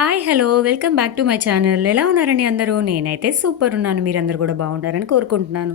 Hi hello welcome back to my channel. ఎలా ఉన్నారండి అందరూ? నేనైతే సూపర్ ఉన్నాను. మీరందరూ కూడా బాగుంటారని కోరుకుంటున్నాను.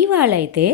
ఇవాళ అయితే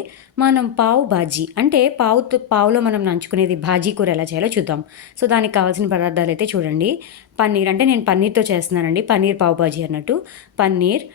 మనం పావు బాజీ అంటే పావులో మనం నంచుకునేది బాజీ కూర ఎలా చేయాలో చూద్దాం. సో దానికి కావాల్సిన పదార్థాలు అయితే చూడండి. పన్నీర్ అంటే నేను పన్నీర్తో చేస్తున్నానండి. పన్నీర్ పావు బాజీ అన్నట్టు. పన్నీర్,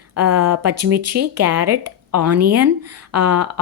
పచ్చిమిర్చి, క్యారెట్, ఆనియన్,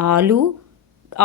ఆలు.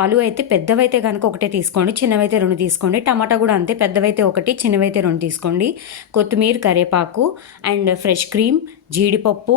ఆలు అయితే పెద్దవైతే కనుక ఒకటే తీసుకోండి, చిన్నవైతే రెండు తీసుకోండి. టమాటా కూడా అంతే, పెద్దవైతే ఒకటి, చిన్నవైతే రెండు తీసుకోండి. కొత్తిమీర, కరివేపాకు అండ్ ఫ్రెష్ క్రీమ్, జీడిపప్పు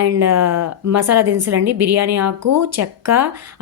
అండ్ మసాలా దినుసులండి. బిర్యానీ ఆకు, చెక్క,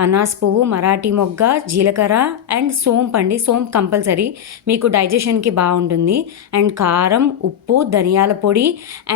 అనాస్ పువ్వు, మరాఠీ మొగ్గ, జీలకర్ర అండ్ సోంపు అండి. సోంపు కంపల్సరీ, మీకు డైజెషన్కి బాగుంటుంది. అండ్ కారం, ఉప్పు, ధనియాల పొడి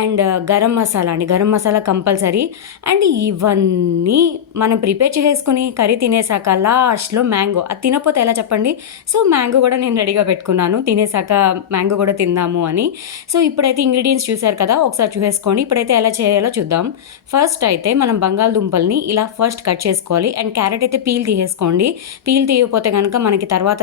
అండ్ గరం మసాలా అండి. గరం మసాలా కంపల్సరీ. అండ్ ఇవన్నీ మనం ప్రిపేర్ చేసుకుని కర్రీ తినేసాక లాస్ట్లో మ్యాంగో, అది తినకపోతే ఎలా చెప్పండి. సో మ్యాంగో కూడా నేను రెడీగా పెట్టుకున్నాను, తినేసాక మ్యాంగో కూడా తిందాము అని. సో ఇప్పుడైతే ఇంగ్రీడియంట్స్ చూసారు కదా, ఒకసారి చూసేసుకోండి. ఇప్పుడైతే ఎలా చేయాలో చూద్దాం. ఫస్ట్ అయితే మనం బంగాళదుంపల్ని ఇలా ఫస్ట్ కట్ చేసుకోవాలి. అండ్ క్యారెట్ అయితే పీల్ తీసేసుకోండి. పీల్ తీయకపోతే కనుక మనకి తర్వాత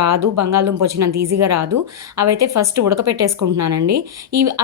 రాదు, బంగాళదుంప వచ్చినంత ఈజీగా రాదు. అవైతే ఫస్ట్ ఉడకపెట్టేసుకుంటున్నానండి.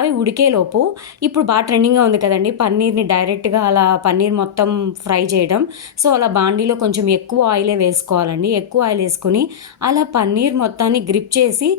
అవి ఉడికేలోపు ఇప్పుడు బాగా ట్రెండింగ్గా ఉంది కదండి పన్నీర్ని డైరెక్ట్గా అలా పన్నీర్ మొత్తం ఫ్రై చేయడం. సో అలా బాండీలో కొంచెం ఎక్కువ ఆయిలే వేసుకోవాలండి. ఎక్కువ ఆయిల్ వేసుకుని అలా పన్నీర్ మొత్తాన్ని గ్రిప్ చేసి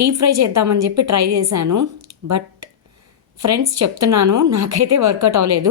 డీప్ ఫ్రై చేద్దామని చెప్పి ట్రై చేశాను. బట్ ఫ్రెండ్స్ చెప్తున్నాను, నాకైతే వర్కౌట్ అవ్వలేదు.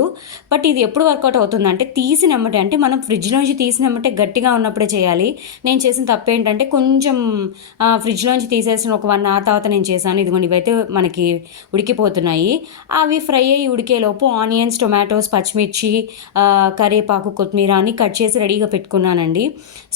బట్ ఇది ఎప్పుడు వర్కౌట్ అవుతుందంటే తీసినమ్మటే, అంటే మనం ఫ్రిడ్జ్లోంచి తీసినమ్మటే గట్టిగా ఉన్నప్పుడే చేయాలి. నేను చేసిన తప్పు ఏంటంటే కొంచెం ఫ్రిడ్జ్లోంచి తీసేసిన ఒక 1 hour తర్వాత నేను చేశాను. ఇదిగోండి ఇవైతే మనకి ఉడికిపోతున్నాయి. అవి ఫ్రై అయ్యి ఉడికేలోపు ఆనియన్స్, టొమాటోస్, పచ్చిమిర్చి, కరివేపాకు, కొత్తిమీర అని కట్ చేసి రెడీగా పెట్టుకున్నానండి.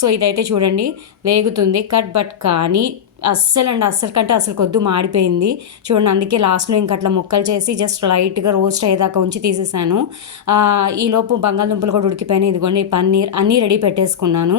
సో ఇదైతే చూడండి వేగుతుంది బట్ కానీ అస్సలు కంటే అసలు కొద్దు మాడిపోయింది చూడండి. అందుకే లాస్ట్లో ఇంక అట్లా ముక్కలు చేసి జస్ట్ లైట్గా రోస్ట్ అయ్యేదాకా ఉంచి తీసేసాను. ఈలోపు బంగాళదుంపలు కూడా ఉడికిపోయినాయి. ఇదిగోండి పన్నీర్ అన్నీ రెడీ పెట్టేసుకున్నాను.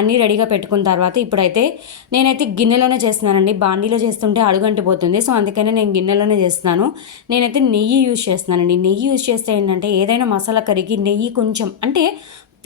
అన్నీ రెడీగా పెట్టుకున్న తర్వాత ఇప్పుడైతే నేనైతే గిన్నెలోనే చేస్తున్నానండి. బాండీలో చేస్తుంటే అడుగంటిపోతుంది. సో అందుకనే నేను గిన్నెలోనే చేస్తున్నాను. నేనైతే నెయ్యి యూజ్ చేస్తున్నానండి. నెయ్యి యూజ్ చేస్తే ఏంటంటే ఏదైనా మసాలా కర్రీకి నెయ్యి కొంచెం, అంటే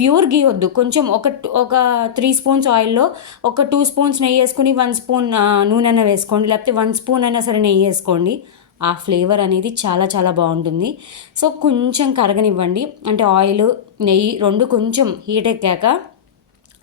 ప్యూర్ గీ వద్దు, కొంచెం ఒక 3 స్పూన్స్ ఆయిల్లో ఒక 2 స్పూన్స్ నెయ్యి వేసుకుని 1 స్పూన్ నూనె అయినా వేసుకోండి, లేకపోతే 1 స్పూన్ అయినా సరే నెయ్యి వేసుకోండి. ఆ ఫ్లేవర్ అనేది చాలా చాలా బాగుంటుంది. సో కొంచెం కరగనివ్వండి, అంటే ఆయిల్ నెయ్యి రెండు కొంచెం హీట్ ఎక్కాక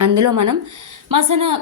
అందులో మనం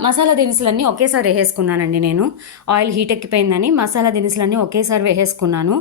మసాలా దినుసులన్నీ ఒకేసారి వేసేసుకున్నానండి. నేను ఆయిల్ హీట్ ఎక్కిపోయిందని మసాలా దినుసులన్నీ ఒకేసారి వేసేసుకున్నాను.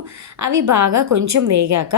అవి బాగా కొంచెం వేగాక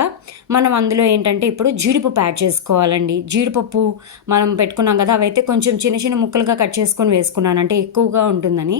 మనం అందులో ఏంటంటే ఇప్పుడు జీడిపప్పు యాడ్ చేసుకోవాలండి. జీడిపప్పు మనం పెట్టుకున్నాం కదా, అవైతే కొంచెం చిన్న చిన్న ముక్కలుగా కట్ చేసుకొని వేసుకున్నాను, అంటే ఎక్కువగా ఉంటుందని.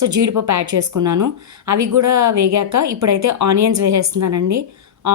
సో జీడిపప్పు యాడ్ చేసుకున్నాను. అవి కూడా వేగాక ఇప్పుడైతే ఆనియన్స్ వేసేస్తున్నానండి.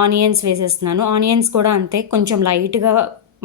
ఆనియన్స్ వేసేస్తున్నాను. ఆనియన్స్ కూడా అంతే, కొంచెం లైట్గా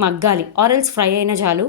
మగ్గాలి, ఆరెల్స్ ఫ్రై అయినా చాలు.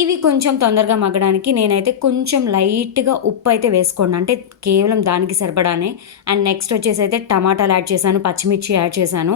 ఇవి కొంచెం తొందరగా మగ్గడానికి నేనైతే కొంచెం లైట్గా ఉప్పు అయితే వేసుకోండి, అంటే కేవలం దానికి సరిపడానే. అండ్ నెక్స్ట్ వచ్చేసి అయితే టమాటాలు యాడ్ చేశాను, పచ్చిమిర్చి యాడ్ చేశాను.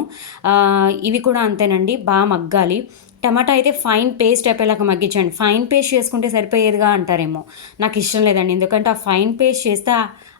ఇవి కూడా అంతేనండి, బాగా మగ్గాలి. టమాటా అయితే ఫైన్ పేస్ట్ అయిపోయేలాగా మగ్గించండి. ఫైన్ పేస్ట్ చేసుకుంటే సరిపోయేదిగా అంటారేమో, నాకు ఇష్టం లేదండి. ఎందుకంటే ఆ ఫైన్ పేస్ట్ చేస్తే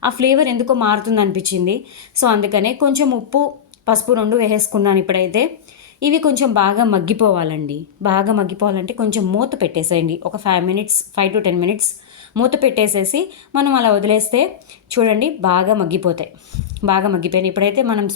ఆ ఫ్లేవర్ ఎందుకో మారుతుంది అనిపించింది. సో అందుకనే కొంచెం ఉప్పు, పసుపు రెండు వేసేసుకున్నాను. ఇప్పుడైతే ఇవి కొంచెం బాగా మగ్గిపోవాలండి. బాగా మగ్గిపోవాలంటే కొంచెం మూత పెట్టేసేయండి. ఒక 5 to 10 minutes మూత పెట్టేసేసి మనం అలా వదిలేస్తే చూడండి బాగా మగ్గిపోతాయి. బాగా మగ్గిపోయినాయి. ఇప్పుడైతే మనం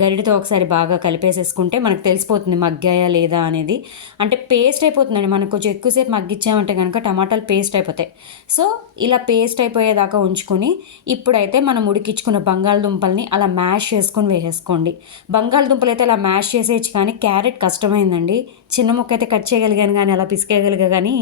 గరిటతో ఒకసారి బాగా కలిపేసేసుకుంటే మనకు తెలిసిపోతుంది మగ్గాయా లేదా అనేది. అంటే పేస్ట్ అయిపోతుందండి. మనకు కొంచెం ఎక్కువసేపు మగ్గిచ్చామంటే కనుక టమాటాలు పేస్ట్ అయిపోతాయి. సో ఇలా పేస్ట్ అయిపోయేదాకా ఉంచుకొని ఇప్పుడైతే మనం ఉడికించుకున్న బంగాళదుంపల్ని అలా మ్యాష్ చేసుకొని వేసేసుకోండి. బంగాళదుంపలు అయితే అలా మ్యాష్ చేసేయచ్చు, కానీ క్యారెట్ కష్టమైందండి. చిన్న ముక్క అయితే కట్ చేయగలిగాను, కానీ అలా పిసికేయగలిగా, కానీ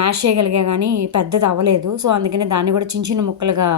మ్యాష్ చేయగలిగా, కానీ పెద్దది అవ్వలేదు. సో అందుకనే దాన్ని కూడా చిన్న చిన్న ముక్కలుగా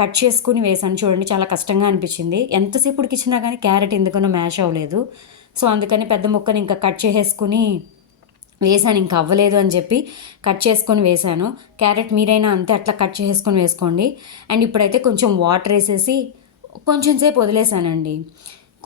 కట్ చేసుకుని వేసాను. చూడండి చాలా కష్టంగా అనిపించింది. ఎంతసేపు ఉడికించినా కానీ క్యారెట్ ఎందుకనో మ్యాష్ అవ్వలేదు. సో అందుకని పెద్ద ముక్కని ఇంకా కట్ చేసేసుకుని వేసాను. ఇంకా అవ్వలేదు అని చెప్పి కట్ చేసుకొని వేసాను. క్యారెట్ మీరైనా అంతే అట్లా కట్ చేసుకొని వేసుకోండి. అండ్ ఇప్పుడైతే కొంచెం వాటర్ వేసేసి కొంచెం సేపు వదిలేసానండి.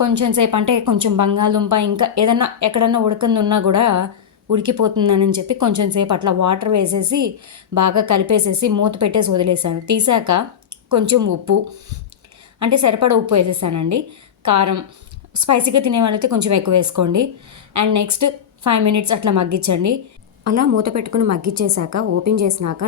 కొంచెం సేపు అంటే కొంచెం బంగాళదుంప ఇంకా ఏదన్నా ఎక్కడన్నా ఉడకంది ఉన్నా కూడా ఉడికిపోతుందని చెప్పి కొంచెం సేపు అట్లా వాటర్ వేసేసి బాగా కలిపేసేసి మూత పెట్టేసి వదిలేసాను. తీసాక కొంచెం ఉప్పు, అంటే సరిపడా ఉప్పు వేసేసానండి. కారం, స్పైసీగా తినే వాళ్ళైతే కొంచెం ఎక్కువ వేసుకోండి. అండ్ నెక్స్ట్ 5 minutes అట్లా మగ్గించండి. అలా మూత పెట్టుకుని మగ్గిచ్చేసాక ఓపెన్ చేసినాక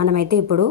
మనమైతే ఇప్పుడు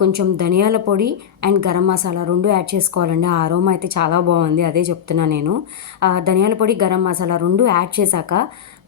కొంచెం ధనియాల పొడి అండ్ గరం మసాలా 2 యాడ్ చేసుకోవాలండి. ఆ అరోమా అయితే చాలా బాగుంది, అదే చెప్తున్నా నేను. ధనియాల పొడి, గరం మసాలా 2 యాడ్ చేశాక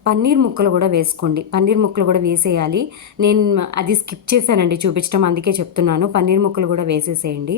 పన్నీర్ ముక్కలు కూడా వేసుకోండి. పన్నీర్ ముక్కలు కూడా వేసేయాలి. నేను అది స్కిప్ చేశానండి చూపించడం, అందుకే చెప్తున్నాను. పన్నీర్ ముక్కలు కూడా వేసేసేయండి.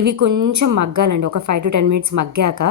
ఇవి కొంచెం మగ్గాలండి. ఒక 5 to 10 minutes మగ్గాక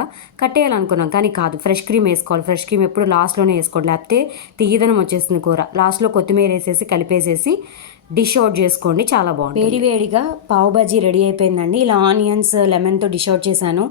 కట్టేయాలనుకున్నాం, కానీ కాదు, ఫ్రెష్ క్రీమ్ వేసుకోవాలి. ఫ్రెష్ క్రీమ్ ఎప్పుడు లాస్ట్లోనే వేసుకోండి, లేకపోతే తీయదనం వచ్చేస్తుంది కూర. లాస్ట్లో కొత్తిమీర వేసేసి కలిపేసేసి డిష్ అవుట్ చేసుకోండి, చాలా బాగుంటుంది. వేడి వేడిగా పావు బజ్జీ రెడీ అయిపోయిందండి. ఇలా ఆనియన్స్ లెమన్తో డిష్ అవుట్ చేశాను.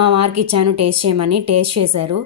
మా వారికి ఇచ్చాను టేస్ట్ చేయమని, టేస్ట్ చేశారు.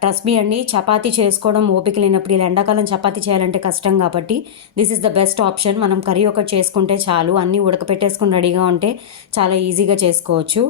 ట్రస్ట్ మీ అండి, చపాతీ చేసుకోవడం ఓపిక లేనప్పుడు, ఇలా ఎండాకాలం చపాతీ చేయాలంటే కష్టం కాబట్టి this is the best option. మనం కర్రీ ఒకటి చేసుకుంటే చాలు, అన్నీ ఉడకపెట్టేసుకుని రెడీగా ఉంటే చాలా ఈజీగా చేసుకోవచ్చు.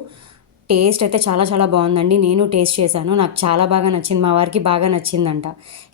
టేస్ట్ అయితే చాలా చాలా బాగుందండి. నేను టేస్ట్ చేశాను, నాకు చాలా బాగా నచ్చింది, మా వారికి బాగా నచ్చిందంట.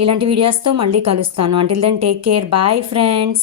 ఇలాంటి వీడియోస్తో మళ్ళీ కలుస్తాను. Until then take care, bye friends.